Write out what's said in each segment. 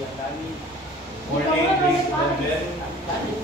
Morning, grade 11.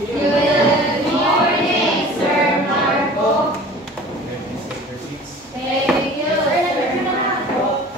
Good morning, Sir Marco. Okay, please take your seats. Thank you, Sir Marco.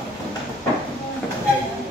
Okay.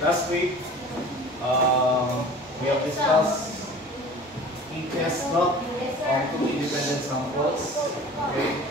Last week, we have discussed e-test on two independent samples. Okay.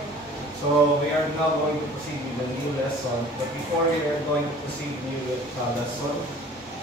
So we are now going to proceed with the new lesson. But before we are going to proceed with the lesson,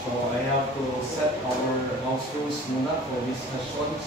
so I have to set our house rules muna for these sessions.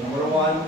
Number one,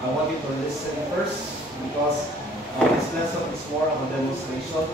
I want you to listen first because this lesson is more of a demonstration.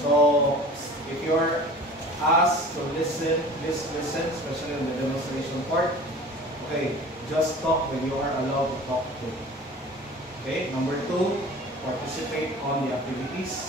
So if you are asked to listen, please listen, especially in the demonstration part. Okay, just talk when you are allowed to talk to. Okay, number two, participate on the activities.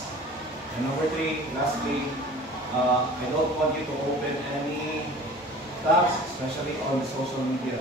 And number three, lastly, I don't want you to open any tabs, especially on the social media.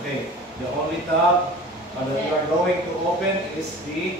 Okay, the only tab that you are going to open is the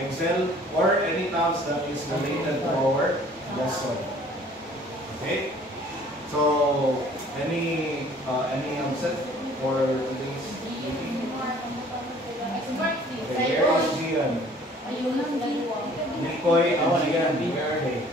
Excel or any tabs that is related to our lesson. Okay, so any answer for today's meeting? Okay, where is Gian? Nikoy and Gian, where are they?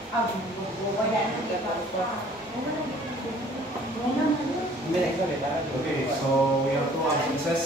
Okay, so we have two absences.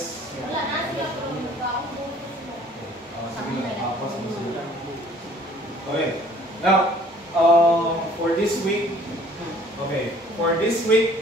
Okay, now for this week,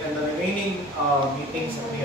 and the remaining meetings that we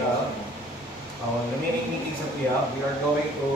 have, we are going to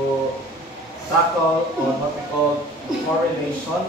tackle on what we call correlation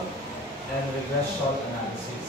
and regression analysis.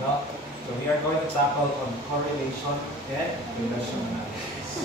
No? So we are going to tackle on correlation and regression analysis.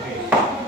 Okay.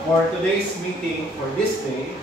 For today's meeting, for this day,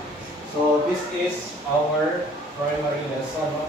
so this is our primary lesson. No?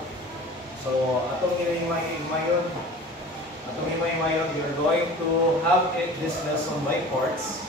So atong himay-himayon, we are going to have this lesson by parts.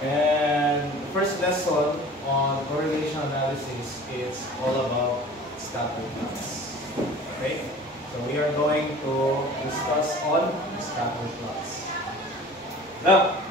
And the first lesson on correlation analysis is all about scatter plots. Okay? So we are going to discuss on scatter plots. Now,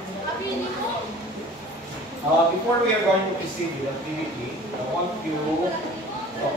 before we are going to proceed with the activity, I want you to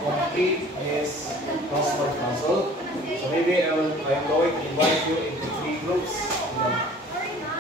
complete this crossword puzzle. So maybe I am going to divide you into 3 groups.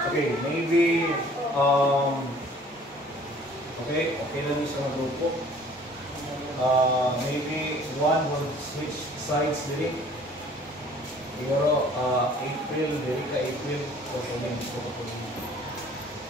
Okay, maybe okay lang siya ng grupo. Maybe one will switch sides dili. Siguro April, dili ka April.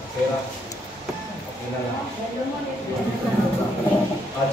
Okay ra. Okay na lang.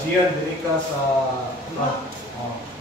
Gian, dili ka sa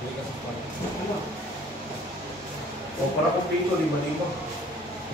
dili ka sa party. O para kumpleto 5,000.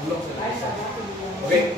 Kulang sila isa. Okay,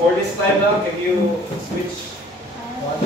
for this time now, can you switch one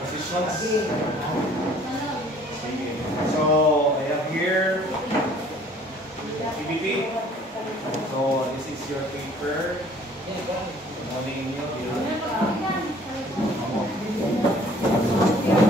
positions? So I have here activity. So this is your paper.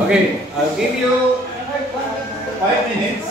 Okay, I'll give you 5 minutes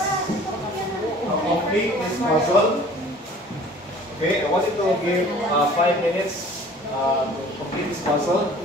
to complete this puzzle. Okay, I want you to give 5 minutes to complete this puzzle.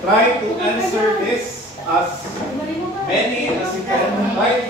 Try to answer this as many as you can. Try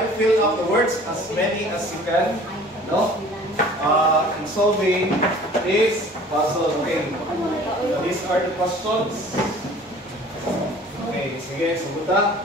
to fill up the words as many as you can. No? In solving this puzzle. Okay. So these are the questions. Okay, sige, subuta.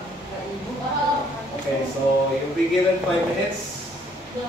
Okay, so you'll be given 5 minutes. So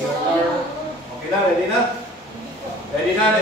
you are okay na, ready na? Ready na?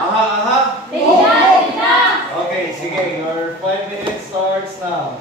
Aha. Ready na! Okay, sige, your 5 minutes starts now.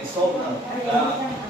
I-solve na.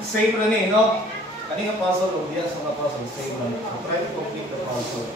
Same na ni, no? Kanina puzzle, o diyan sa puzzle, same na. So try to complete the puzzle.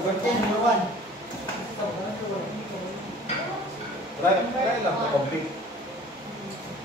Number 1. Try lang to complete.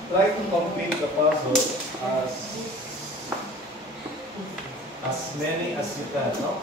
try to complete the puzzle as many as you can, no?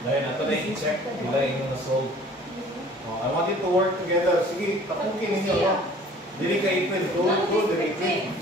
Dahil nato na i-check, ila inyo na-solve. Oh, I want you to work together. Sige, tapukin ninyo, no? Dili ka ipin. Go, dili ipin.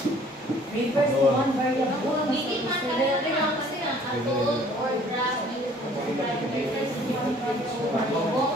Refers to one variable. Hindi man talaga lang kasi ang adult or graph refers to one variable.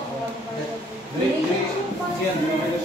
Dili. Siyan, dili.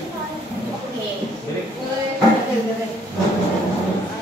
Okay. Dili.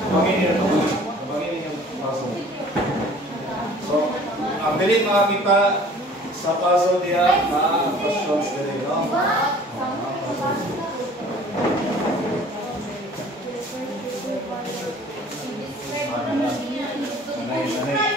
Bagay niyo puzzle. So, ang dili makakita sa puzzle niya, questions dili, no?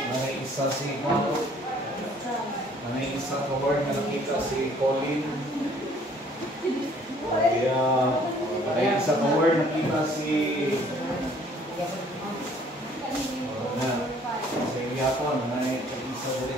Nanay isa si Paolo. Nanay isa ka word na nakita si Colin. Nanay isa ka word nakita si sa Yapon. Nanay isa dili.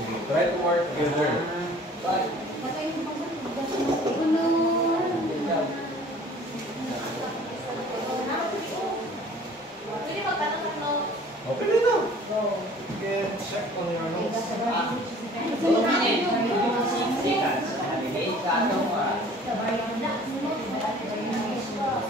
Sige, try to work together. Open it up. You can check on your notes.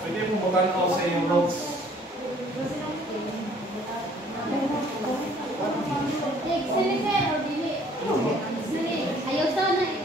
Pwede mo magkano sa iyong notes. Ayaw sana eh.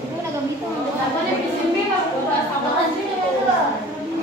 Ito na gamitin mo. Laban na pisimbi ba? Sabahan din mo.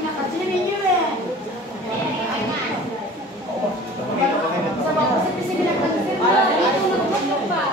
Nakachinin niyo eh. Sabahan ko sa pisimbi na pagkasin mo. Ito nagpapag pa.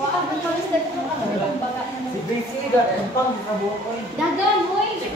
Wala ba kami sa Si BC gano'n pang sa buhok ko eh. Dagan, hoy. 2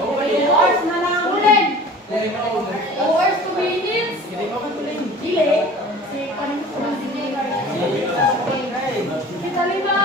hours na lang. Ulen. 2 hours, 2 minutes. Hindi ko matuloy. Dili. Si Kanin ko lang si Neymar. Kita lima.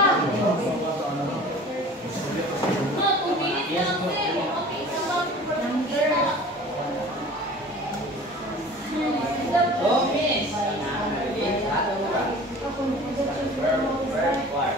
No, 2 minutes lang sir. Okay, sabang number.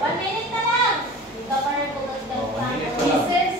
One minute na lang. Governor ko pieces.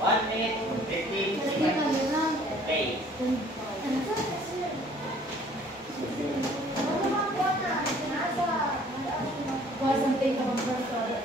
1 minute, 15 seconds. Okay. Something from standard.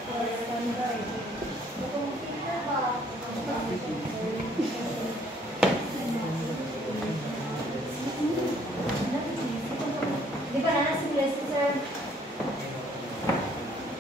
Di ba na si sir?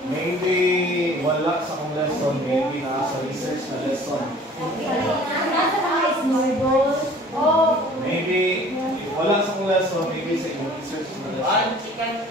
Maybe wala sa akong lesson, maybe sa research na lesson. Nasa mga snowball. Oh. Maybe if wala sa akong lesson, maybe sa inyong research na lesson. Chicken.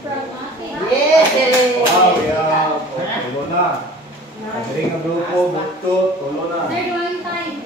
From akin. Yes! Wow, yeah. Okay, tulo na. Pagdating ang grupo, bukto, tulo na. Sir, drawing time.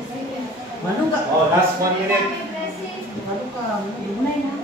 Manong ka? Oh, last 1 minute. Manong ka? Lunay na.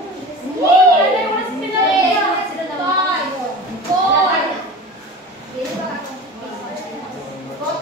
Lunay na si Pinoy. 5, 4.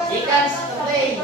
Seconds to play.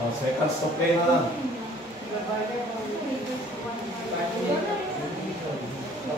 Oh, seconds to play na lang.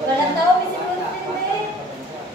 Walang tao, may sinutin, eh.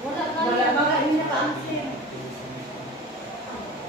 Wala ka. Wala mga hindi naka-answer.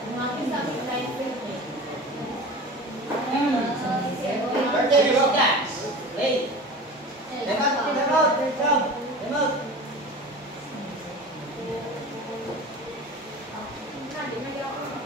Umakin sa aking life rate, eh. 30 seconds. Play. Time out.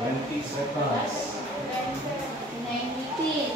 20 seconds. 19.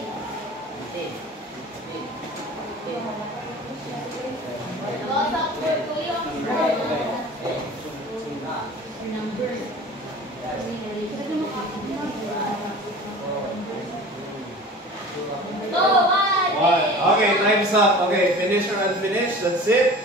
Wasak word ko yung numbers. Go, Okay, time's up. Okay, finish or unfinished. That's it.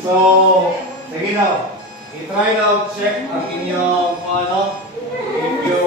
So, sige now. I-try now, check ang inyong ano. If you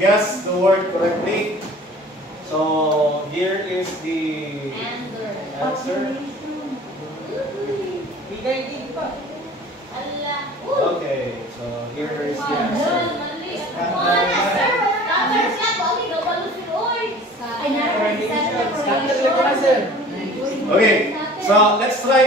guess the word correctly. So, here is the answer. Bigay din pa. Allah. Okay, so here is the answer. Mali. Sir, tatay siya. Bakit ikaw palusir? Uy.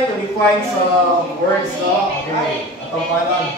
try to define some words, no? Okay, atong panon.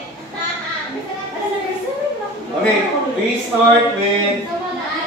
Okay, we start with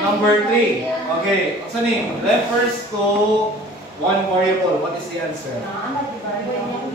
number 3. Okay, what's the name? Refers to one variable. What is the answer?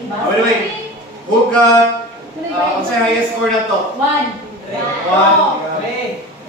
By the way, who got, what's the highest score na to? 1. 1,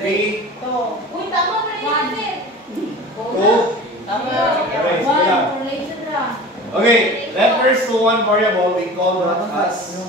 3, 2. Uy, tama pa rin yun, sir. Okay, sige lang. Okay, refers to one variable. We call that as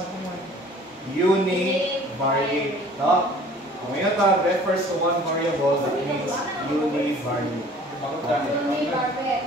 univariate. No? Kung yun refers to one variable, that means univariate.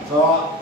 So,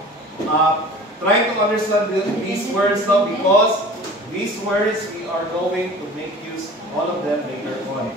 try to understand these words now because these words we are going to make use all of them later on.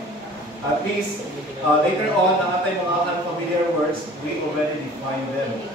At least later on, ang ating mga unfamiliar words, we already define them.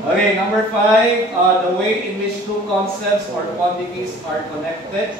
Okay, number 5, the way in which two concepts or quantities are connected.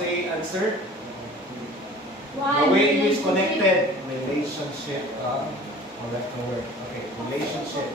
Say answer. The way in which connected, relationship. Correct the word. Okay, relationship.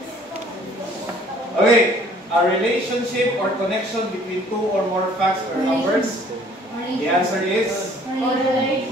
Okay, a relationship or connection between two or more facts or numbers. The answer is relation.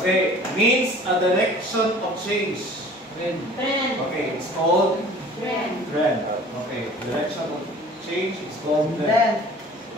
Okay, means a direction of change. Okay, it's called trend. Okay, direction of change is called trend.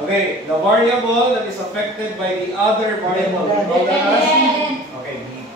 Okay, the variable that is affected by the other variable, we call that as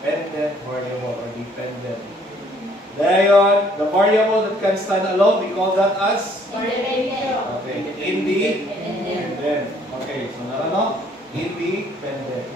dependent variable or dependent. Then the variable that can stand alone, we call that as independent. Okay, so narano? Independent.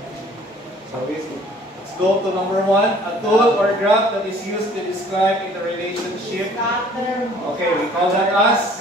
So let's go to number 1. A tool or graph that is used to describe in the relationship. Okay, we call that as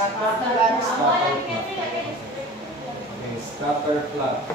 scatter plot.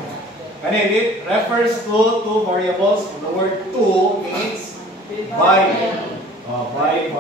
And it refers to two variables. The word two means bivariate. Okay.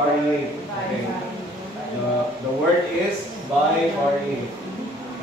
The word is bivariate.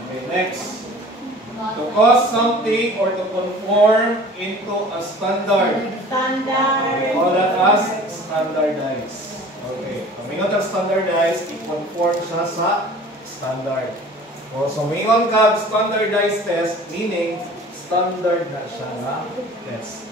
Okay, next. To cause something or to conform into a standard. We call that as standardized. Okay. Kamingot ang standardized, i-conform siya sa standard. So, mayroon ka standardized test, meaning standard na siya na test.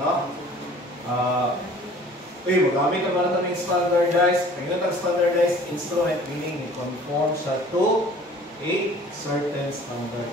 No? Magamit naman natin yung standardized. Mayroon ang standardized instrument, meaning i-conform siya to a certain standard.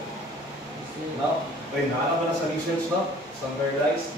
No? Nahanap ba na sa research, no? Standardized.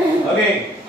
Okay.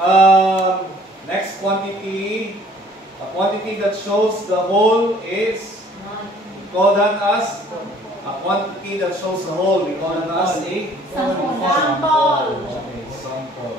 Next quantity. A quantity that shows the whole is call that as a quantity that shows the whole. We call it as a sample. Okay, sample.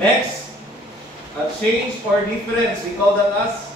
Next, a change or difference. We call that as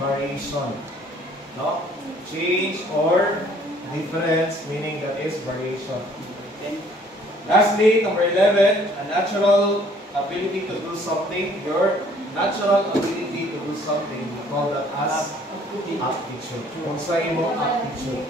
variation. No? Change or difference, meaning that is variation. Lastly, number 11, a natural ability to do something. Your natural ability to do something, we call that as aptitude. Kung sa imo aptitude.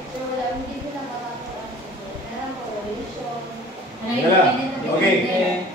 Okay.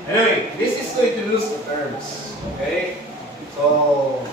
Anyway, this is to introduce the terms. Okay? So,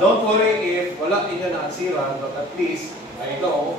don't worry if wala ninyo na ansiran, but at least, I know,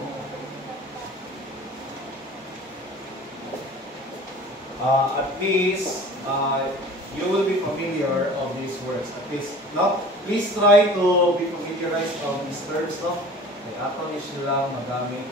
you will be familiar of these words. At least, no? Please try to be familiarized of these terms, no? Okay, ato ni silang magamit.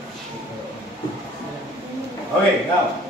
Okay, now.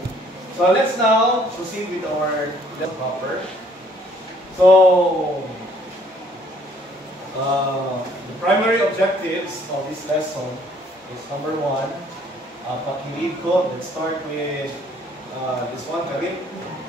So let's now proceed with our proper. So, the primary objectives of this lesson is number 1, pakilid ko. Let's start with this one, Kabit.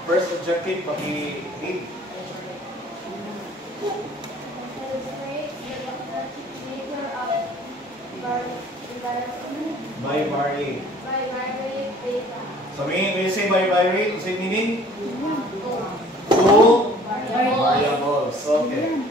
First objective, pakilid. Bivariate. So when you say bivariate, what's it meaning? Two variables. Okay.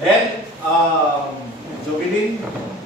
Then, Jubilin.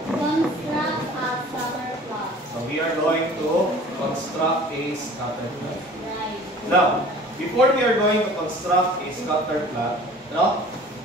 Construct a scatter plot. So we are going to construct a scatter plot. Right. Now, before we are going to construct a scatter plot,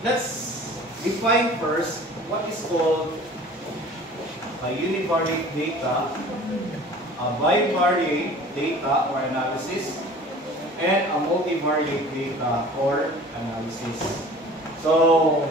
let's define first what is called a univariate data, a bivariate data or analysis, and a multivariate data or analysis. So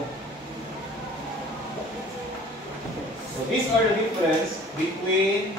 these are the difference between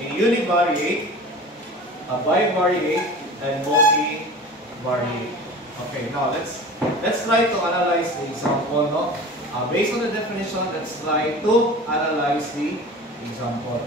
a univariate, a bivariate, and multivariate. Okay, now let's try to analyze the example, no? Based on the definition, let's try to analyze the example.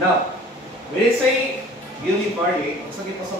Now, when it say univariate, ang sakit pa sa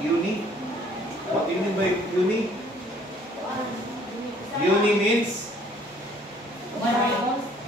uni? What do you mean by uni? Uni means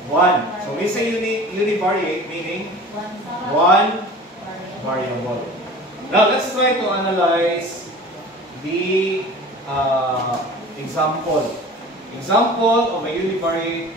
one. So we say univariate meaning one variable. Now let's try to analyze the example. Example of a univariate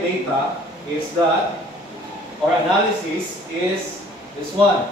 data is that, or analysis is this one.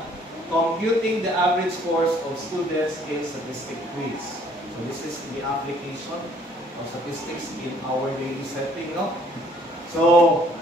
Computing the average scores of students in statistic quiz. So this is the application of statistics in our daily setting, no? So,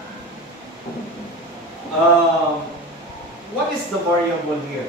what is the variable here?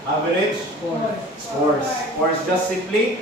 Average scores. Scores just simply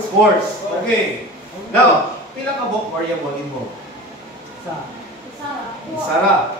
scores. Okay. Now, pila ka ba variable involved? Sara.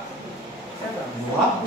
What?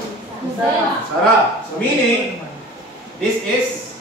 Sara. So meaning, this is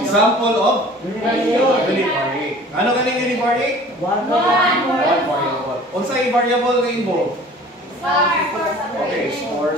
example of univariate. Ano ganing univariate? One variable. Unsay variable nga involved? Okay, score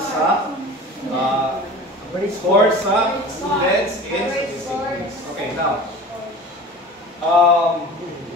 sa students in statistics. Okay, now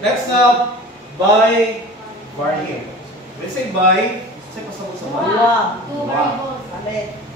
let's now bivariate. Let's say by, say pasabot sa by.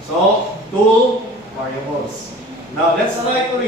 So, two variables. Now, let's try to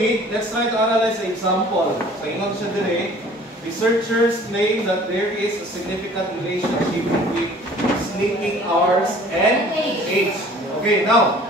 analyze the example. So, ingon siya dire, researchers claim that there is a significant relationship between sleeping hours and age. Okay, now,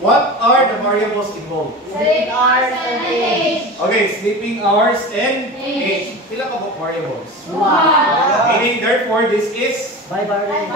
what are the variables involved? Sleeping hours and age. Okay, sleeping hours and age. Pila ka ba variables? Meaning, therefore, this is Bivariate.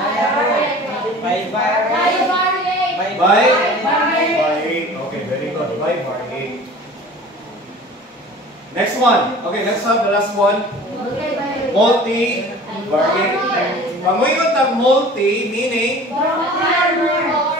bivariate. Okay, very good. Bivariate. Next one. Okay, let's have the last one. Multivariate. Pag mo yung tag multi, meaning,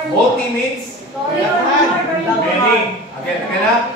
multi means many. Again na.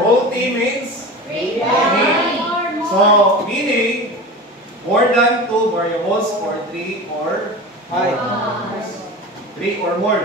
Multi means many. So, meaning, more than two variables or three or five. Three or more.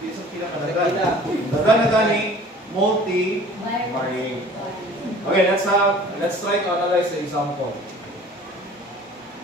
Isa pila ka dagan. Dagan na gani, multivariate. Okay, let's try to analyze the example.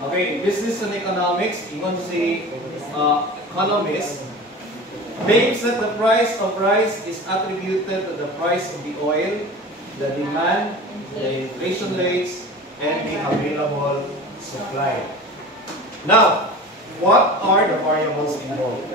Okay, business and economics, ingon si economist claims that the price of rice is attributed to the price of the oil, the demand, the inflation rates, and the available supply. Now, what are the variables involved?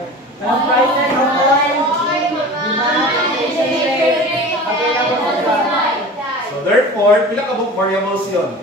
So therefore, pila ka bang variables yun?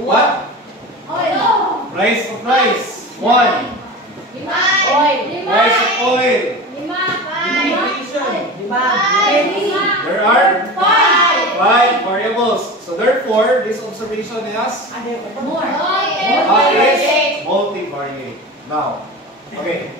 What? Price of rice. One. Price of oil. There are five variables. So therefore, this observation is multivariate. Now,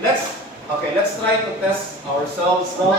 let's try to test ourselves now.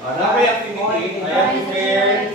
Another activity, I have prepared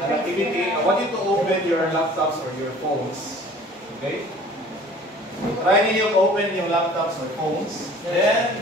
an activity. I want you to open your laptops or your phones. Okay? Try ninyo to open yung laptops or phones. Then,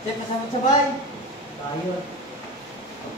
Check kasama sabay. Ayun.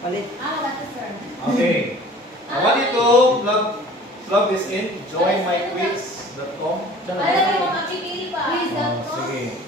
Palit. okay. I want you to plug this in. Joinmyquiz.com. Sige.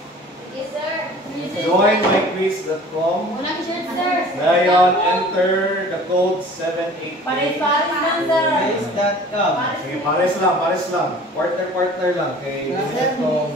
Join myquiz.com. Walang shirt, sir. Ngayon, enter the code 788. Pares-pares lang, sir. Race.com. Sige, pares lang. Partner lang. Kay itong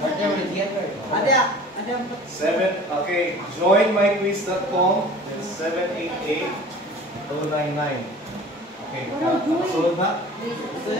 Partner with Getter. Okay, join myquiz.com. It's 788-299. Okay, kasunod na. So,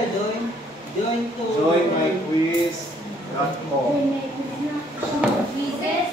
join to... Join myquiz.com. Quizzes.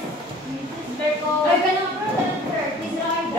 Ay, ganun po, sir. Please ride.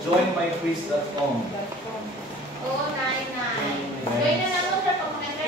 Join myquiz.com.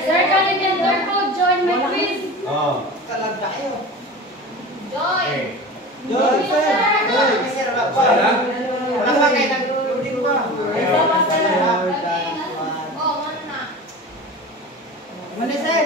Sir, ganun yan, sir po. Join my quiz. Oh, Kalag kayo. okay. Join, sir. Join. Sana? Wala pa kayo nag-loading pa. Isa pa, sir. Muna, sir.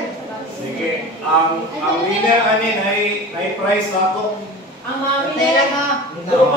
Sige, ang winner anin ay prize na ako. Ang mami Tela na. nga. Grupo,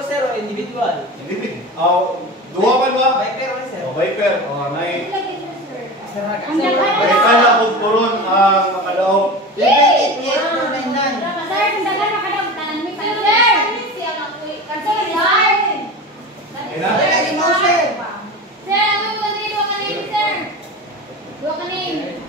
sir. O individual. Hindi, duwa man ba? Viper, sir. Viper. Nay. Ang dalawa. Balikan na po puron ang makalaog. 788-299. Sir, ang dalawa makalaw. Tanan mi pa. Sir! Sir! Ina? Lagi mo, sir. Sir, ano po din? Dua ka name, sir. Dua ka name.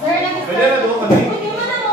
Sir, lagi Pwede na duwa ka na. Hindi mo na mo.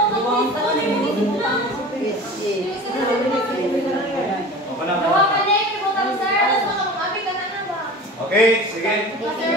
O ka na. Dua ka name. Ibutang, sir. Okay, sige. Sir,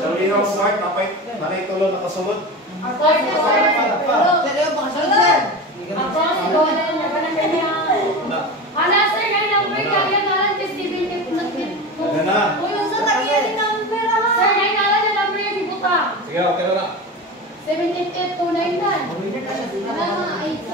Shall we now start? Nanay tulo nakasunod. Sir, sir. Sir, yung pakasunod, sir. Ako, si Gordon. Ana, sir, ngayon ang break. Kaya nalang festival Ano na? Sir, ngayon nalang yung number yung ibuta. Sige, okay na na. 788-299.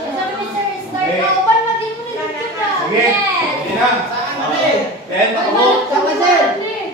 Sabi ni sir, start Okay. na. Upan na din mo nilagkit na. Sige, hindi na. Then, makabot. Sama, sir.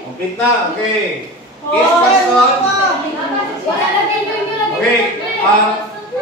Complete na, okay. Each question. Wala lagi yun yung lagi. Okay,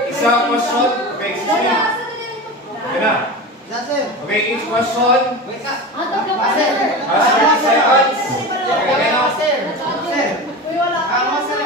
isang question. Okay, sige. Okay na. Isa, sir. Okay, each question. Wait ka. Atog ka pa, sir. Has 30 seconds. Okay na, sir. Sir. Uy, wala ka. Ako, sir.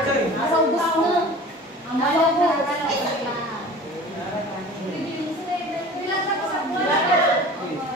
Join. Nasa ubos mo. Ang malabo. Wala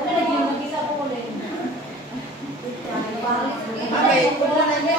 lagi yung mag-isa po ulit. Okay, kumuha na niyo.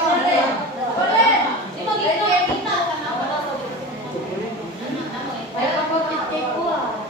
Ay, ako cake ko ah.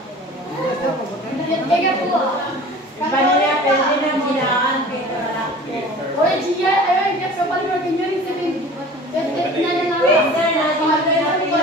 Cake ko ah. Vanilla pwede na ginaan pero malaki. Oy, Gia, ay, get sa pala ganyan rin sabihin. Bet na lang ako. Sir, nakakabay ko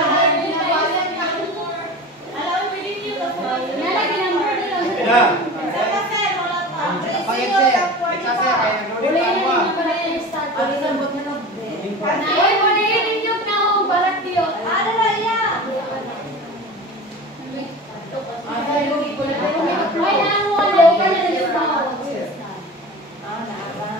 Nalagyan ng word nila. Okay na. Pakit, sir. Ika, sir. Kaya nag-loading pa ako, ah. Oy, maliin ninyo na ako. Balat niyo. Ano na yan? Ay, naan mo. Ayaw ka na nito pa ako.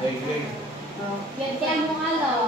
Okay. Yan mo alaw.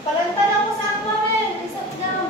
Palanta na ko sa aquaman. Isa daw.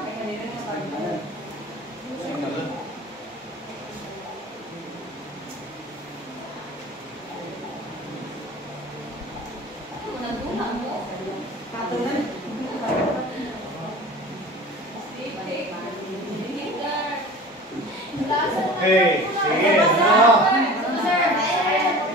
Okay, sige. Ano?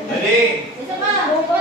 Dali. Isa pa.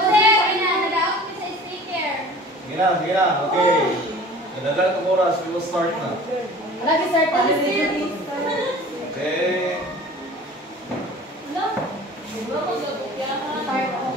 Sir, nadaog ko sa sticker. Sige na. Okay. Nadagal ang oras. We will start na. Lagi sir, policy. Okay. Ano? Start ako.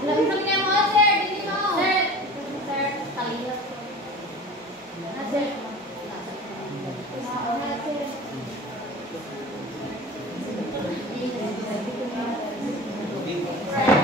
Lagi sa kanya mo, sir. Dili mo. Sir, talila. Sir.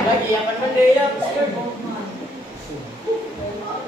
Lagi, yaman mo, Leia. Sir.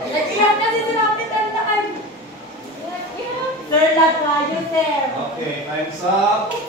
Nag-iyak kasi si Rapid ang lakan. Sir, lahat kayo, sir. Okay, time's up. Okay.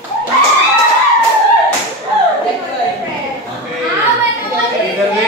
Okay, dali.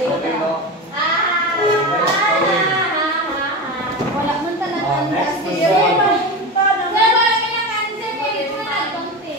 Okay, no? Wala man talaga. Next Sir, question. wala kinakansel. Pwede mo na konti.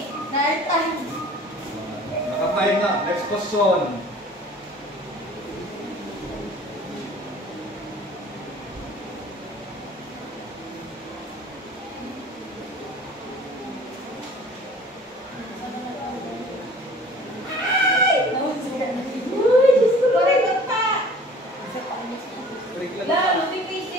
Naka-time na. Next question.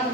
Okay,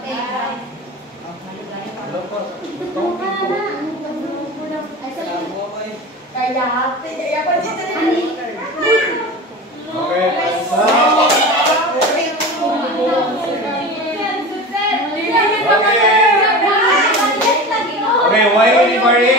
okay, why anybody?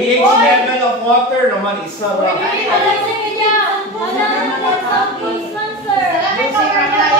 pH level of water naman isa ra.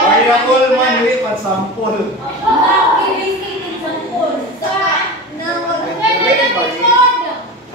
Variable man di pansampol.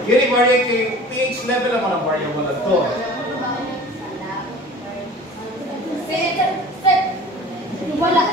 Kini bari kay pH level naman ang variable ato. Wala.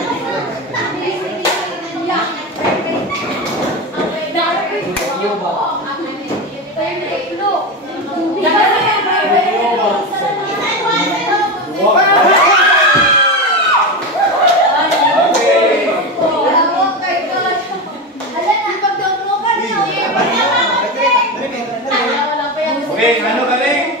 Okay, ano galing?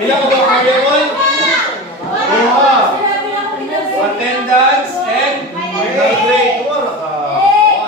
Pila ko ba variable? Duha. Attendance and final grade. Duha ka.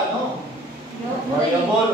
Ano? Variable.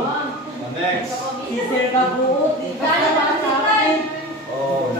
Next. Oh.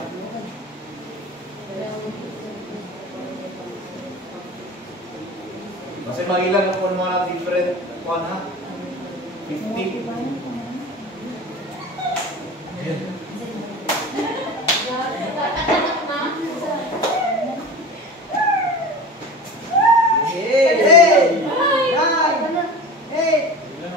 Kasi magilan ako ng mga different one ha. 50.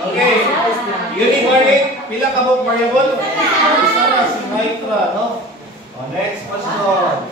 Okay. Univariate, pila ka bok variable? Isa na si Hydra, no? Oh, next question.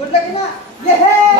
Good luck na! Yehey!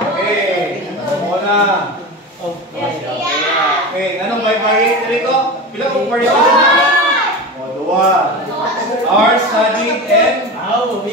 Okay, ano muna? Okay, anong may variate dito? Pila kong variable? O, dua. Our studied and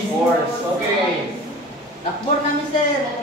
force. Okay. Takbor namin, sir!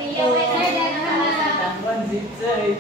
Takbor, zip-zip!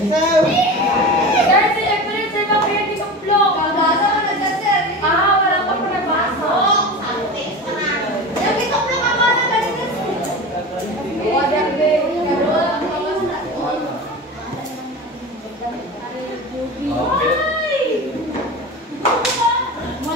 Sir!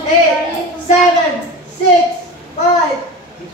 Eight, 7, 6, 5,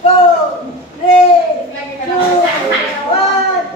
4, 3, 2, 1.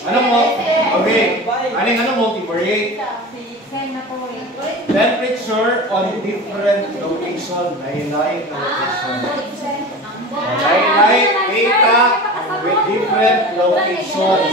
Anong mo? Okay. Anong multivariate? Si Sen na po eh. Temperature on different location. Lain-lain na location. Lain-lain data with different locations.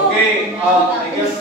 Okay, I guess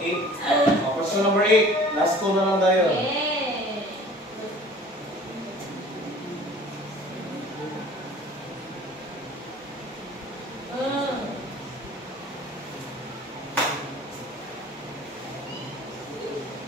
8. Question number 8. Last 2 na lang tayo.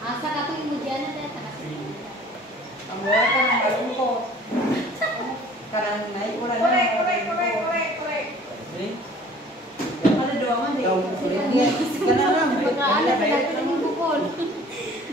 Asa ka to mo diyan na Ang buhay ka ng malungkot. Karang naik ko lang. Correct. Ano doon man di? Kana lang. Pagkaala ka na ng bukol.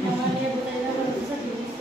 Naman niya butay na wala sa BBC.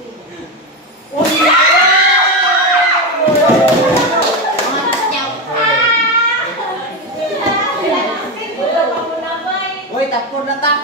Hoy, tapos na ta.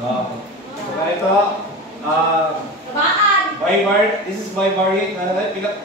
So ito, Tabaan. this is bivariate.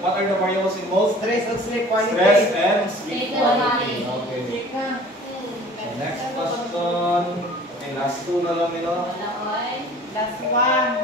What are the variables involved? Stress and sleep quality. Stress and sleep Sleep quality. quality. Okay. Next question. Okay, last 2 na lang ito. Last one.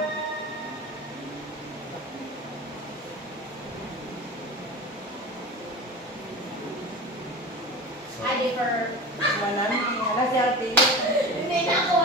I differ. Wala na. Wala si Ate. Hindi na ako.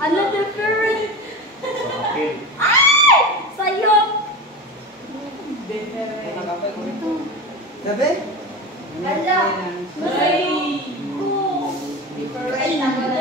Ano different? So, okay. Sayop! Sabi? Hala! Masayop ko! Different na ko na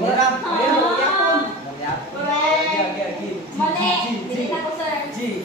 Wala. Mali! Hindi na ko, sir. G.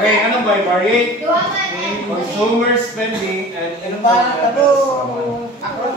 Okay, anong bivariate? Duha man. Consumer spending and income ba? levels.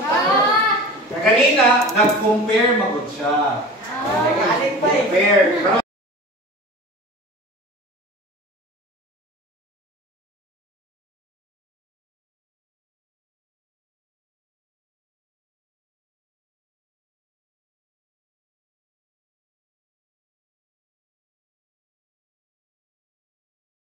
Ah! Kanina, nag-compare magod siya. Nag-alik pa eh. Compare. Pero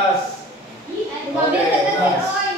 Mabit na kasi, oy!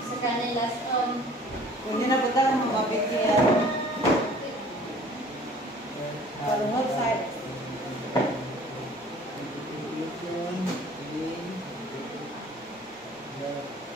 Sa kanila, Hindi na punta ng mga bigyan. Palungod side.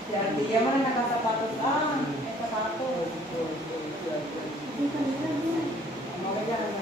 Si Ate Yama na nakasapatos. May sapatos.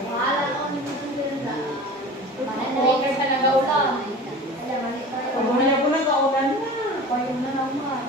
Mahala ko nito sa ganda. Mananaker pa nagaulang. Alam, mali pa rin. Pag muna ko na kaulan na. Payong na naman.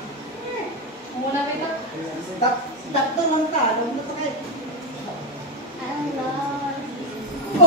Muna ba ito? Takto lang ta. Alam mo ito kayo. Ang lang. No,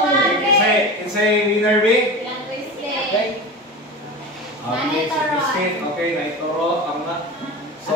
man! it's a winner big. Ilang twist eh. Okay, si Christine. Okay, naituro ang na. So,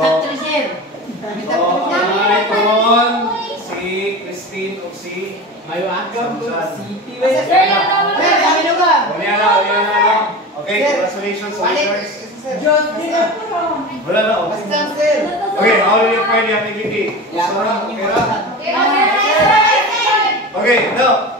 naituron si Christine o si Samjan. Sir, yan naman. Uliana lang. Okay, congratulations sa winners. Wala na, okay. Okay, how do you find the activity? Okay na? Okay, now,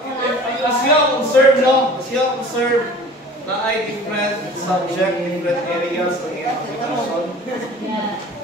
as you observe na ay different subject, different areas ng iyong application.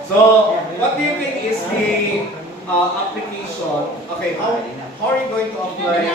So, what do you think is the application? Okay, how are you going to apply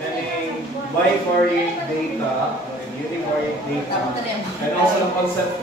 many bivariate data, univariate data, and also the concept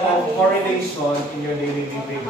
of correlation in your daily living?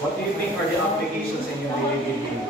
What do you think are the applications in your daily living?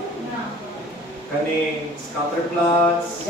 Kaning scatter plots.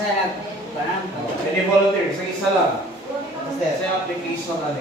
Any volunteer? Isa lang. Sa application ano?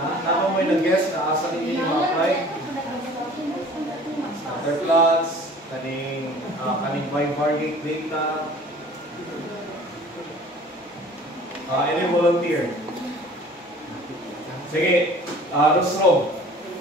Naman mo yung nag-guess na asa ninyo yung apply? Scatter plots, kaning bivariate data. Any volunteer? Sige, Rosro.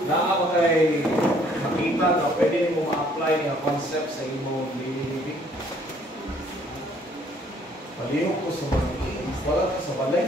Naa ko kay makita na pwede mo ma-apply yung concept sa imong daily living. Palihog ko sa mga wala ka sa balay.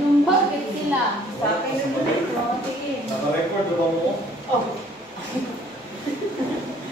Yung bakit sila? Sa akin yung tingin. Naka-record ba mo? Oh.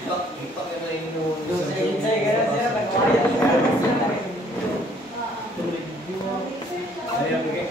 Kita ka na yung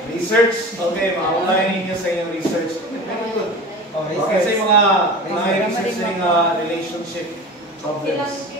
research. Okay, ma-apply ninyo sa inyong research. Very good. Okay, sa yung mga research sa yung relationship problems.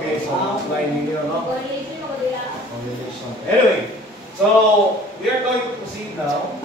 Okay, so apply ninyo, no? Correlation. Anyway, so we are going to proceed now.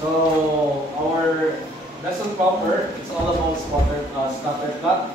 So our lesson proper, it's all about scatter plot.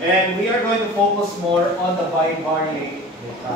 And we are going to focus more on the bivariate data.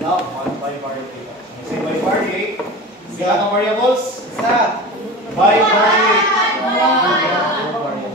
Now, on bivariate data. When I say bivariate, ilang variables?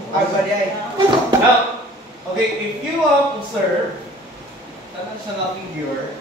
Bivariate. Now, okay, if you observe, tanong siya na figure,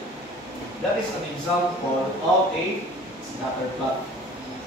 that is an example of a scatter plot.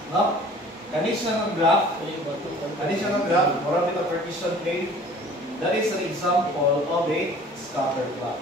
No? Kanis siya ng graph, marami na partition plane. That is an example of a scatter plot.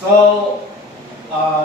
So,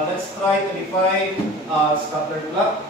let's try to define scatter plot.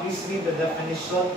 Please read the definition,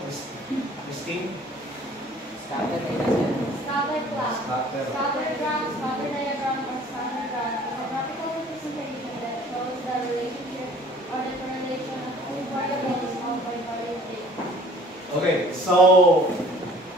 Christine. Scatter plot. Scatter graph, scatter diagram, or scatter graph is a graphical representation that shows the relationship or the correlation of two variables of bivariate data. Okay, so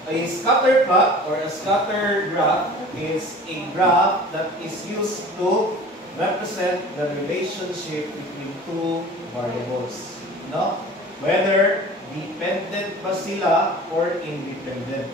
a scatter plot or a scatter graph is a graph that is used to represent the relationship between two variables. No? Whether dependent ba sila or independent.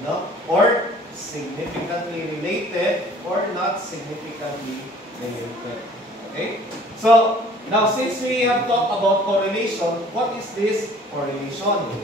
No? Or significantly related or not significantly related. Okay? So, now since we have talked about correlation, what is this correlation?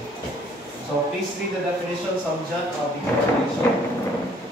So please read the definition, Samjan, of the correlation.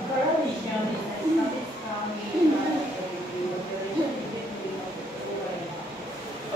Correlation is a study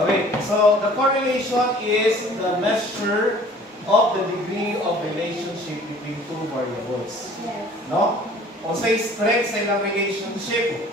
Okay, so the correlation is the measure of the degree of relationship between two variables. Yes. No? Kung sa strength sa ilang relationship,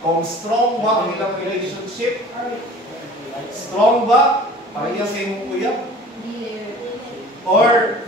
kung strong ba ang ilang relationship, strong ba, pareha sa imong uyab? Or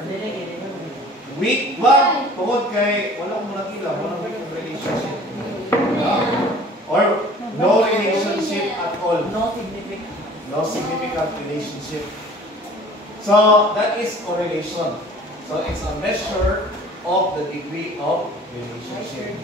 weak ba? Tungod kay walang mulakila, walang weak relationship. Or no relationship at all. No significant relationship. So that is correlation. So it's a measure of the degree of relationship.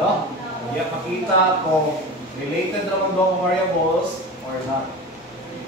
No? Hindi makita kung related naman ba ang variables or not.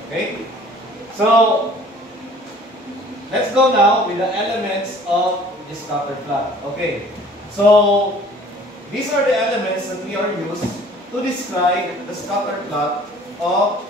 Okay? So let's go now with the elements of the scatter plot. Okay, so these are the elements that we are used to describe the scatter plot of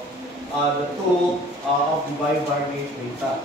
the two of the bivariate data.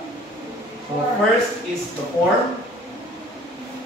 So first is the form.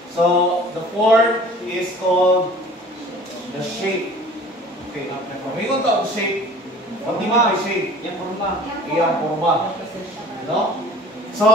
So the form is called shape. Okay. Pamingon ta og shape. What do you mean by shape? Yang porma. Iyang porma. No? So,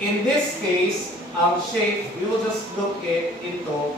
in this case, shape, we will just look into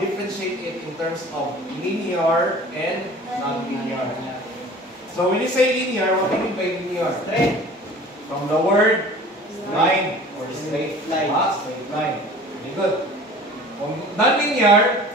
differentiate it in terms of linear and non-linear. So, when you say linear, what do you mean by linear? Straight. From the word line or straight line. Straight line. Very good. Kung non-linear,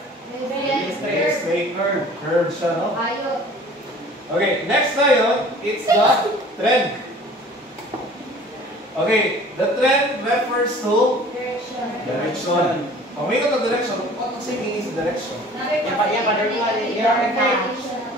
straight curve siya, no? Okay, next tayo, it's the trend. Okay, the trend refers to direction. Pamingon ang direction, what ang meaning sa direction?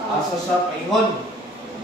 Asa siya paingon?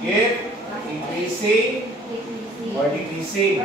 If increasing or decreasing.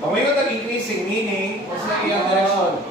Pamingon ang increasing meaning, what's the iyang direction?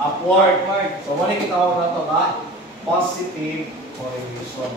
Upward. So, mali kitawag na ito nga, positive correlation.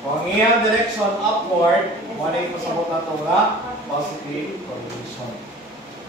Kung ang iyang direction upward, mali pasabot na ito nga, positive correlation.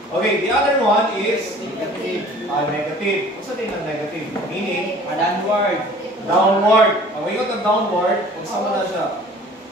Okay, the other one is negative. What's the thing ng negative? Meaning, Downward. downward. Pamingon ang downward, kung sama na siya,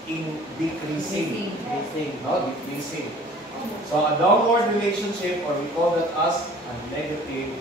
in decreasing. No, decreasing. So, a downward relationship, or we call that as a negative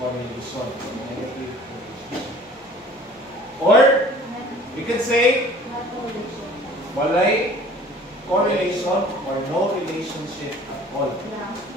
correlation. Negative correlation. Or, we could say, walay correlation or no relationship at all.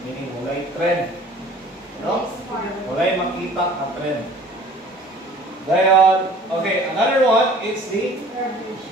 Meaning, walay trend. No? Walay makita na trend. Then, okay, another one is the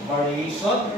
variation.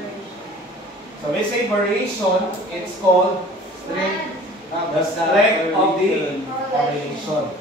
So, we say variation, it's called the strength of the correlation.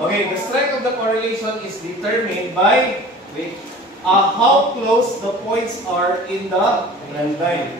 Okay, the strength of the correlation is determined by how close the points are in the trend line.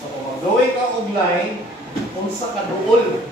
So, kung mag-drawing ka og line, kung sa kaduol.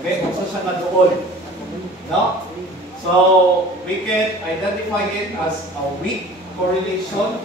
Okay, kung sa siya kaduol. No? So, we can identify it as a weak correlation,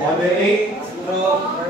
moderate,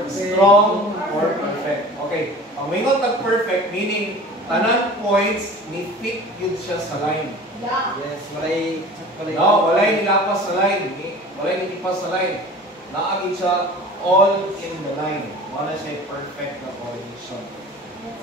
strong, or perfect. Okay, ang mingon tag perfect, meaning tanan points ni fit yun siya sa line. Yes, walay. No, walay nilapas sa line. Walay nilipas sa line. Naagin siya all in the line. Wala siya perfect na correlation.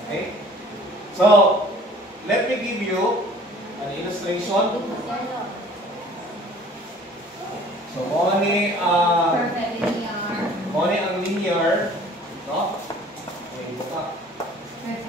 Okay? So, let me give you an illustration. So, mo ni ang linear, no? Okay, buka.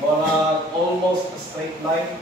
Wala almost a straight line.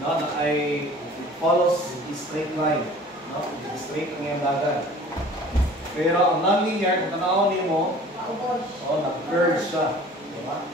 No, na ay follows a straight line. No? Straight ang iyang dagan. Pero ang non-linear, kung tanaw mo, nag-curve siya. Diba?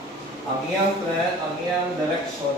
Ang iyang trend, ang iyang direction,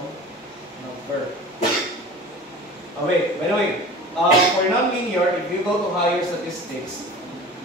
nag-curve. Okay, by the way, for non-linear, if you go to higher statistics,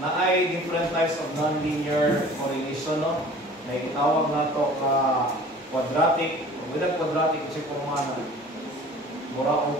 na ay different types of non-linear correlation, no? May itawag na ito quadratic. With quadratic, kasi pumana. Muraong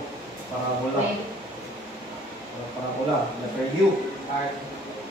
parabola. Parabola. Letter U.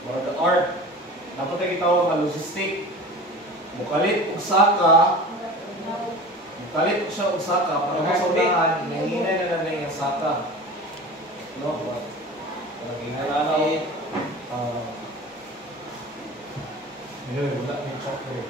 Or the arc. Dapat ay itawag na logistic. Mukalit usaka. Mukalit siya usaka. Para masaunahan, hinahinay na lang yung saka. No? Pag-ingalanaw. Wala yung chocolate.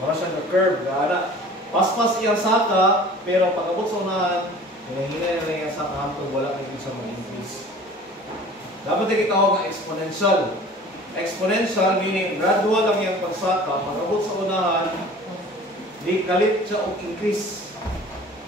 Wala siya na-curve. Paspas iyang saka, pero pag-abot sa unahan, hinahinay na lang yung saka hantong wala kayo sa mag-increase. Dapat ay kitawag na exponential. Exponential meaning gradual lang yung pagsaka. Pag-abot sa unahan, di kalit siya o increase.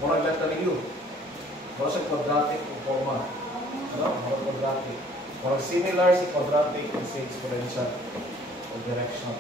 Murag letter U. Murag siya quadratic o forma. Murag quadratic. Murag similar si quadratic and si exponential o direction.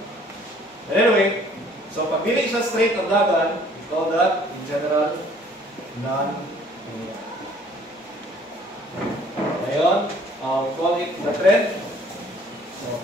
Anyway, so pag dili siya straight ang dagan, we call that in general non-linear. Ngayon, we call it the trend. So,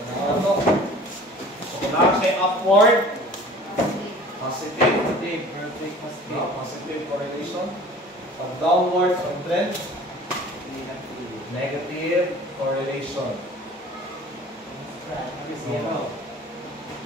kung siya upward, positive, positive correlation. Pag downward from trend, negative correlation.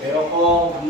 Pero kung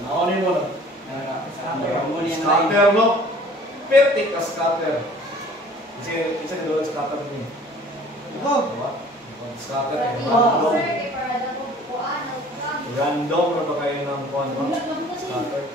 tanawin mo na, scatter, no? Perfect ka scatter. Kasi isa ka doon scatter mo. Ako. Diba? Scatter eh. Oh. Sir, kay para na po kuan ang kami. Random na ba kayo ng kuan mo? Scatter.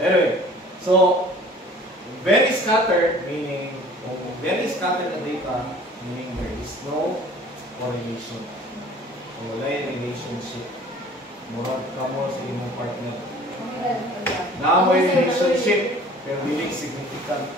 Anyway, so very scattered meaning very scattered na data meaning there is no correlation. So, wala yung relationship. Murag ka mo sa imong partner. Na may relationship pero hindi significant.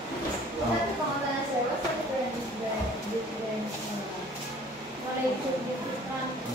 Sa pangalan na sir, what's the difference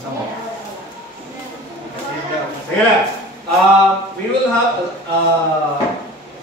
Sama. Sige lang. We will have a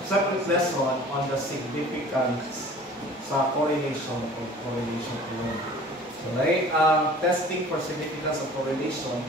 separate lesson on the significance sa correlation or correlation alone. So, right, testing for significance of correlation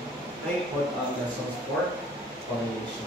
ay put ang lessons for correlation.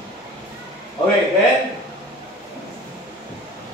Okay, then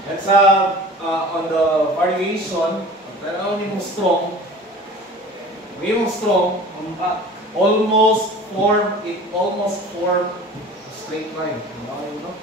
let's on the variation, pero yung strong, almost form a straight line. No?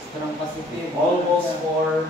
Strong positive. Almost form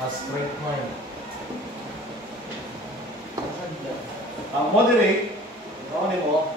a straight line. Ang moderate, mo,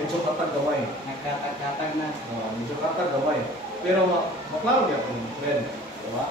medyo katag-gaway. Nagkatag-katag na. Medyo katag-gaway. Pero maklaro niya kung trend. Diba?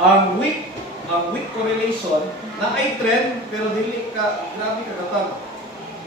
Ang weak correlation na ay trend pero dili ka grabe ka katag.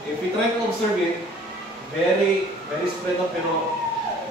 If you try to observe it, very spread up pero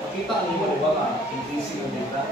makita ang imo ba ka increasing ang data.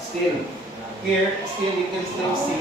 Still here, you can still see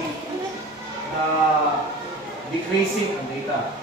decreasing ang data.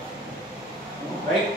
Right?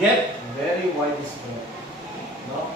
Yet very widespread. No?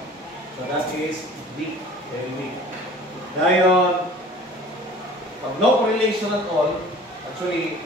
So that is weak, very weak. Ngayon, pag no correlation at all, actually,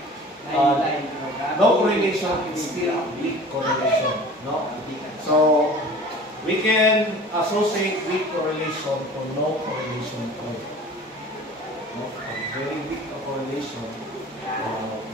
no correlation is still weak correlation. No? So, we can associate weak correlation or no correlation at all. No? A very weak correlation,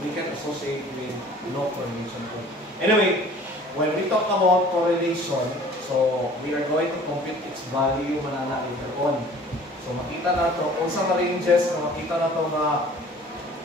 we can associate with no correlation at all. Anyway, when we talk about correlation, so we are going to compute its value manana later on. So makita na to, kung sa ranges, makita na to na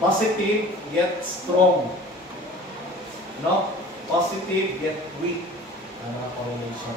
positive yet strong. No? Positive yet weak na correlation.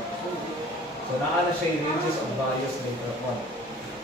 So naana siya yung ranges of values later on.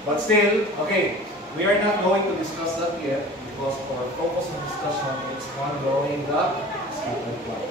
But still, okay, we are not going to discuss that yet because our focus of discussion is on drawing the scatter plot.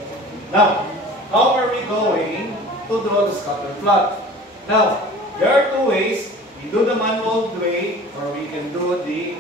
Now, how are we going to draw the scatter plot? Now, there are two ways. We do the manual way or we can do the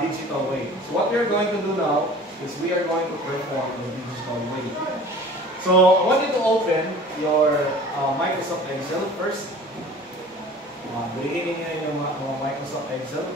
digital way. So what we are going to do now is we are going to perform the digital way. So I want you to open your Microsoft Excel first. Beginning niyo yung Microsoft Excel.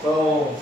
So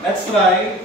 let's try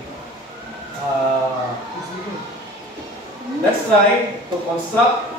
to construct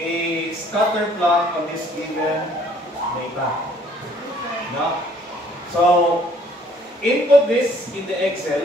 a scatter plot on this given data. No? So, input this in the Excel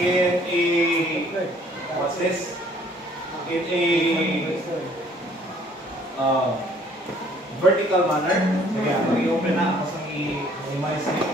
in a, what's this? In a vertical manner. Sige, mag-i-open na ako sa i-minimize it.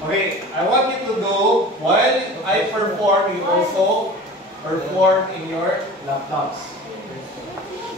Okay, I want you to do, while I perform, you also perform in your laptops.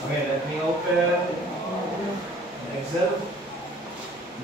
Okay, let me open Excel.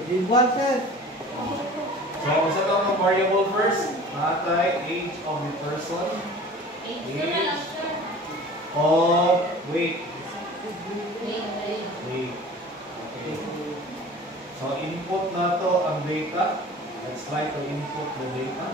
Did one, sir? So, sa ito ang variable first, natay age of the person. Age of, wait. Okay. So, input na to ang data. Let's try to input the data.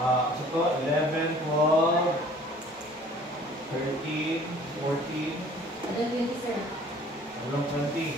So to 11, 12, 13, 14, 20,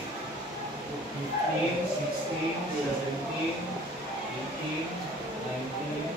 15, 16, 17, 18, 19,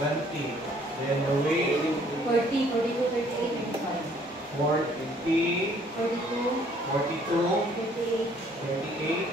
20. Then the way 40, 42, 38, 35. 40, 42, 42, 38, 38,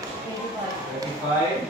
35.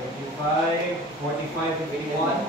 35, 35, 45, 51,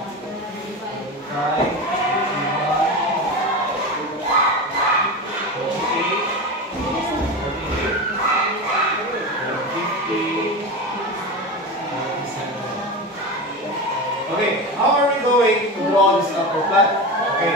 Okay, how are we going to draw this upper plot? Okay.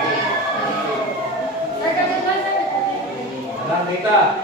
Walang data.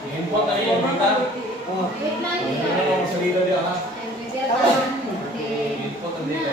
I-input na yung data. Ano ang salida niya, ha? I-input ang data.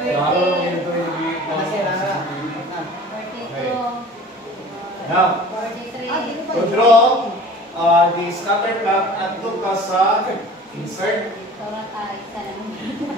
Lalo lang yun ito yung now, to draw the scatter plot ato ka sa insert.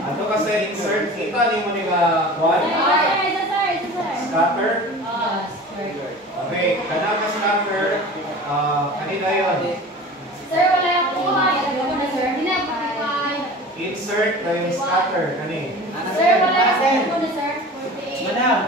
Ato ka sa insert, kita ni mo ni ka kuan? Scatter. Okay, kana ka scatter, kanina yun. Sir, wala yung kuha. Ano na, sir? Hinapay. Insert na yung scatter, kani. Sir, wala yung kuha na, sir. Madam.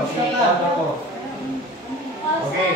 Okay, ako. Okay.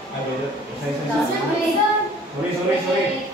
Ay, sorry.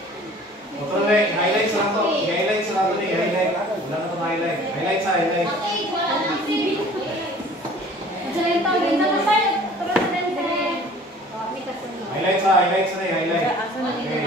Otra na, highlights lang to. I-highlights lang to ni, highlight. Wala na itong highlight. Highlight sa highlight. Highlights na highlight. Okay.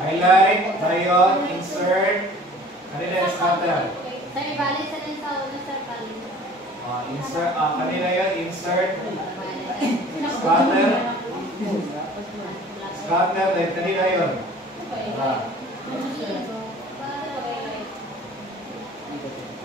Highlight, tayon, insert. Kanina yung scatter. Insert, kanina yun, insert. Scatter. Scatter, then kanina yun.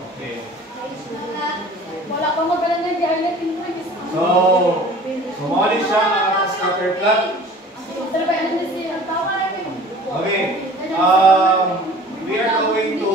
Okay. Wala pa magalang na di-highlight yung previous. So, sumali siya ang scatter plot. Okay. We are going to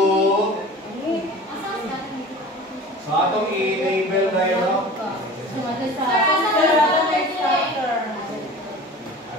so atong i-label na yun.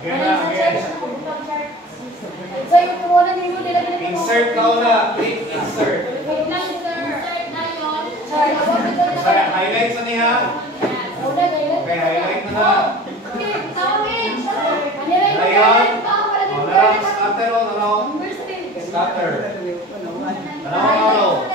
Again. Insert ka na. Click insert. Highlight sa niya. Okay, highlight na na. Ayan. Narang scatter o narang scatter. Narang araw.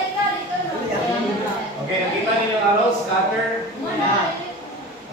Okay, nakita niyo yung araw, scatter.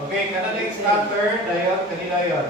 Okay, kanina yung scatter, dayon, kanina yun.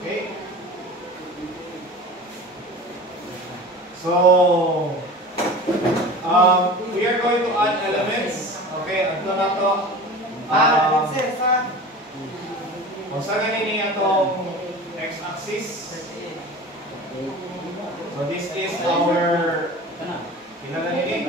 Okay? So, we are going to add elements. Okay, ito na to. Kung saan ganini itong x-axis. So, this is our ilan na nini?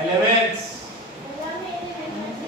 Elements.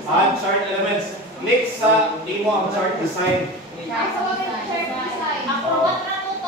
Add chart elements. Click sa imo ang chart design.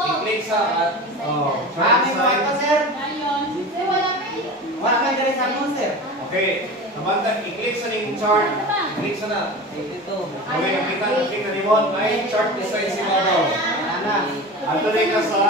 I-click sa chart design. Okay. Namanta, i-click sa ning chart. I-click sa na. Okay, nakita na limon. May chart design si Maro. Ato rin ka sa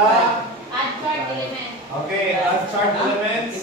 Add chart element. okay, add chart elements.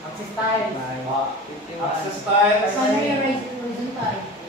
Access tiles. Access styles.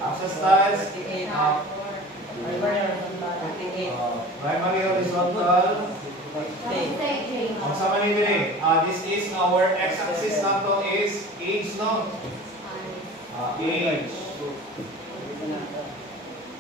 Access styles. Primary horizontal. Ang sama ni dire. This is our x-axis na to is age, no? Age.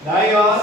Dayon,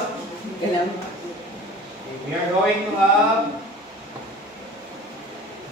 we are going to have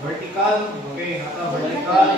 vertical. Okay, nata vertical.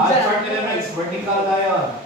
Add chart elements, vertical dayon.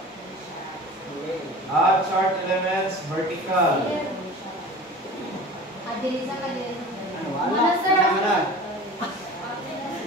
Add chart elements, vertical.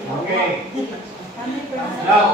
Okay. Now,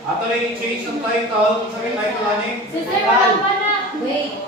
ato na i-change ang title. Sa title ani? Sister, wala pa na. Wait.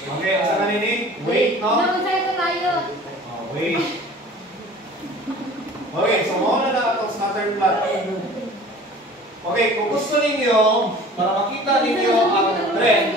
Okay, sa kanini? Wait, no? Wait. Okay, so muna na itong scatter plot. Okay, kung gusto ninyo para makita ninyo ang trend.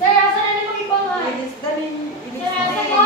Sir, asa na ni mag-ibangay? Sir, asa ko?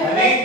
Galing.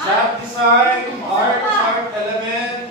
Sharp design, sharp element.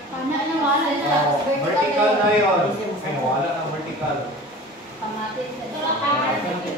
Vertical na yun. Ay, wala ng vertical.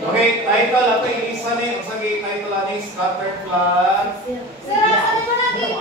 Okay, title. Ito yung isa ni, ang sige, title ni Scattered Plot. Sir, asa na mo natin?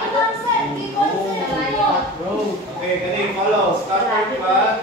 Okay, galing. Follow. Scattered Plot.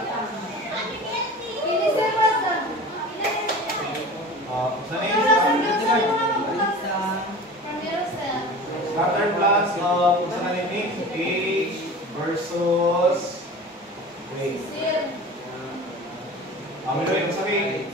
Saan yung Scattered Plot of, saan na nini? Age versus weight. Ang sabi,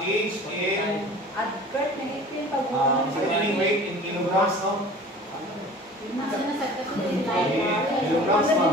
age in, sabi weight in kilograms, no? Kilograms, ma'am.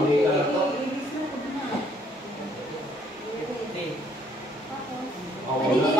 Oh, wala.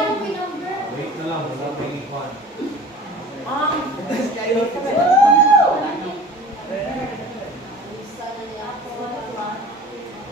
Wait na lang, wala pa yung one.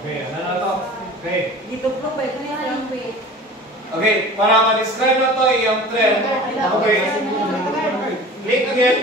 Okay, ano na to? Okay. Okay, para ma-describe na to yung trend. Okay. Click again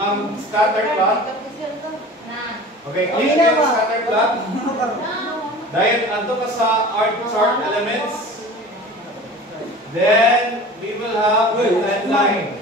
ang scatter plot. Okay, click again ang scatter plot. Dahil anto ka sa art chart elements. Then, we will have the trend line.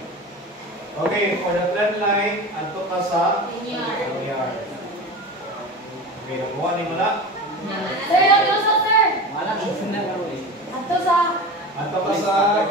Okay, for the trend line, anto ka sa linear. Okay, nakuha ni mo na. Sir, yung luso, sir. Ato ka sa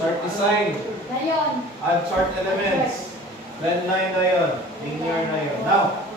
chart design. Ngayon. Add chart elements. Trend line na yun. Linear na yun. Now,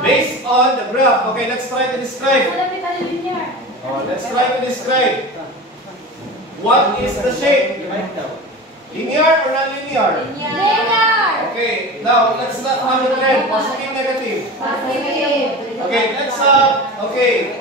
based on the graph, okay, let's try to describe. Let's try to describe. What is the shape? Linear or non-linear? Linear. Okay, now let's not have the trend. Positive, negative. Positive. Okay, let's okay.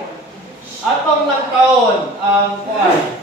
Atong ng taon ang kuan.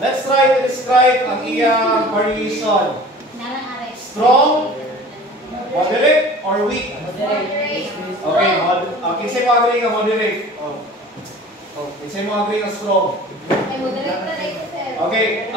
Let's try to describe ang iyang variation. Strong, moderate, or weak? Okay, kasi mo agree ka moderate. Kasi mo agree ka strong. Okay,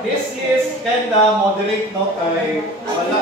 this is kinda moderate, no? Kay wala.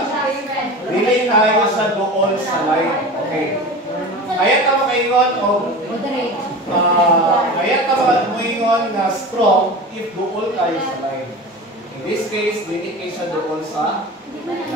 Dili tayo sa doon sa line. Okay. Kaya ka makaingon o kaya ka makaingon na strong if doon tayo sa line. In this case, dili kayo sa doon sa line.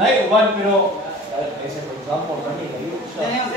Nay, uban, pero for example, kami kayo siya.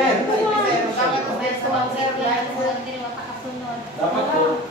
Dapat po,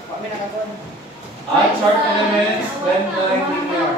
add chart elements, then line linear.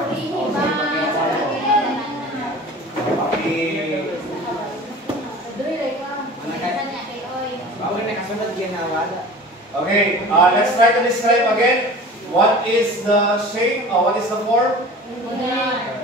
Okay, let's try to describe again. What is the shape? What is the form?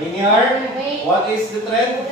Linear. What is the trend?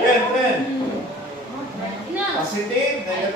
Trend. Positive, negative,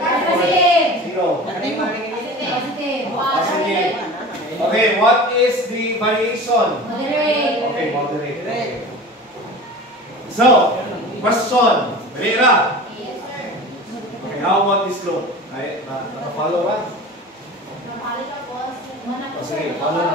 zero. Positive. Okay, what is the variation? Okay, moderate. Okay. So, question. Rera. Okay, how about this look? Ay, naka-follow ba? Sige, follow na.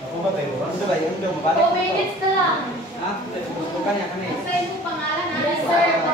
Ako ba tayo? Ano ba yun? 2 minutes na lang. Bukan ya kami. Sa yung pangalan, yes sir.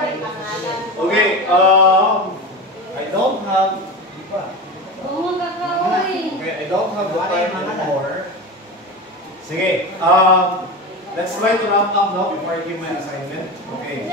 Okay, I don't have, Bumang kakawin. okay, I don't have the time anymore. Sige, let's try to wrap up now before I give my assignment. Okay,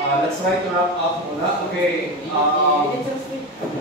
let's try to wrap up muna. Okay,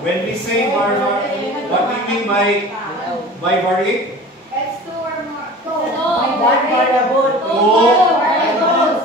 when we say what do you mean by variate? X2 or more.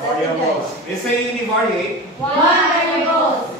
Variables. We say univariate.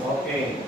Okay.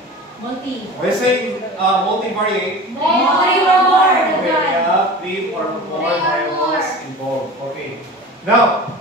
We say multivariate. Okay, we have 3 or more variables involved. Okay. Now,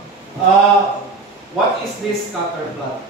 what is this scatter plot?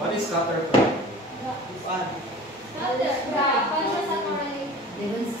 What is scatter plot?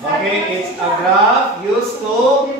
Okay, it's a graph used to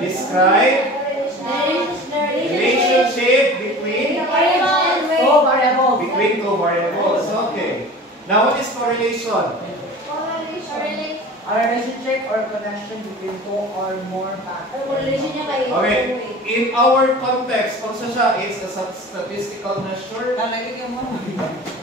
describe relationship between Oh, variable. between two variables. Okay. Now, what is correlation? Correlation. A relationship or connection between two or more factors. Correlation niya kay Okay. In our context, kung siya is a statistical measure Talagay mo.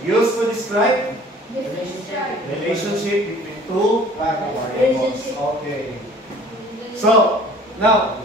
used to describe Relationship. relationship between two variables. Relationship. Okay. So, now,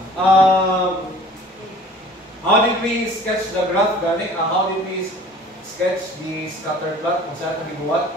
how did we sketch the graph, gani? How did we sketch the scatter plot? Kung saan ito gibuhat?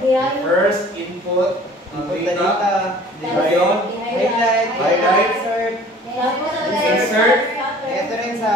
Diyan. First, input ng data. Ngayon, Highlight. Highlight. Insert. Tapos Insert. Ito rin sa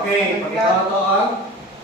Okay, pagkakaw ito ang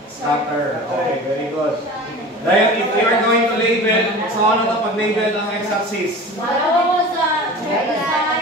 scatter. Okay, very good. Dahil if you are going to label, so ano ito pag-label ng x-axis? Dalawa ko sa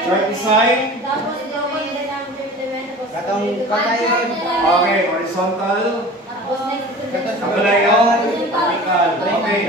Chart design. Tapos double din ang implement. Katong katayon. Okay, horizontal. Tapos next to the Kapalayon. Vertical. Okay.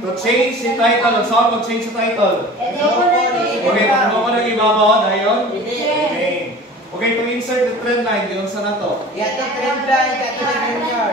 To change the title, ang saan mag-change the title? Okay, kung ako nang ibabaw, dahil okay. Okay, to insert the trend line, yun sa na to. Ito trend line, ito na junior.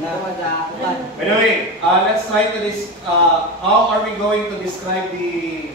By the way, let's try to how are we going to describe the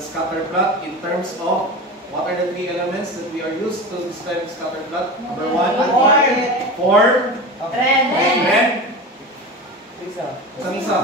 scatter plot in terms of what are the three elements that we are used to describe the scatter plot? Number one, form, Trend. trend, Isa. isang isa.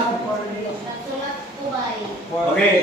Sulat po ba eh? Okay.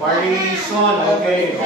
Variation, okay.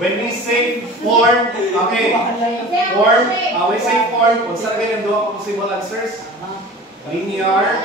When we say form, okay. Form, we say form, kung saan kayo ng dua possible answers? Linear,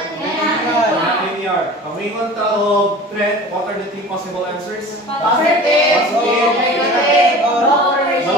not linear. Kung may konta o trend, what are the three possible answers? Positive. Positive. No No correlation.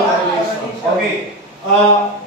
Okay.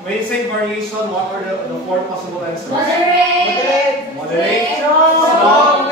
When you say variation, what are the four possible answers? Moderate. Moderate, Strong.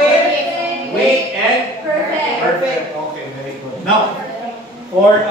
weak, and perfect. Okay, very good. Now, for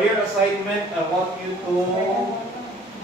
your assignment, I want you to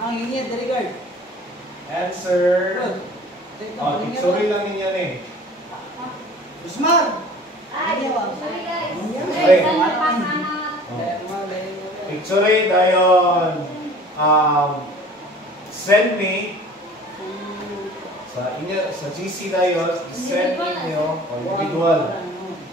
Ang linya, delegard. answer. Okay, sorry lang ninyo eh. Usman. Sorry guys. Sorry. Picture dayon. Send me sa GC dayon, send ninyo o individual.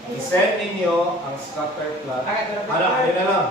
I-send ninyo ang scatter plot. Ano na lang.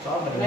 Saan ba na?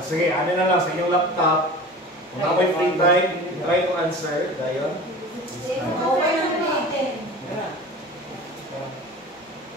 Sige, ano na lang sa inyong laptop. Kung ako'y free time, try to answer. Dayon.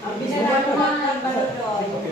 Okay,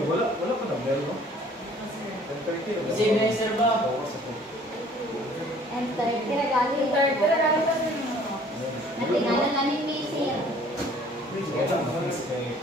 wala pa na meron, no? 10:30 na. Sino yung sir ba? Bawas ako. Natingalan namin Macy. Sige lang, mas may-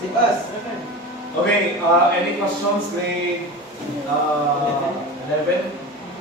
Si Bas. Okay, any questions grade 11?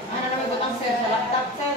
Ano naman butang sir sa laptop sir?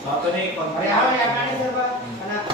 So ito na yung Pareha yan, ano sir ba? Anak.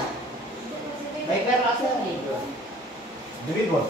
May pera sir. Individual.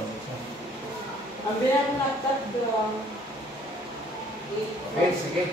Ang bilang ng laptop doon. Okay, sige.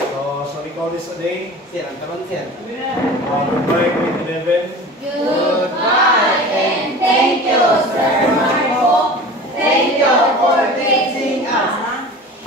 So we call this a day. Sir, ang karon sir. Goodbye, grade 11. Goodbye and thank you, Sir Marco. Thank you for teaching us.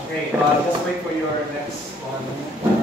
Okay, just wait for your next one.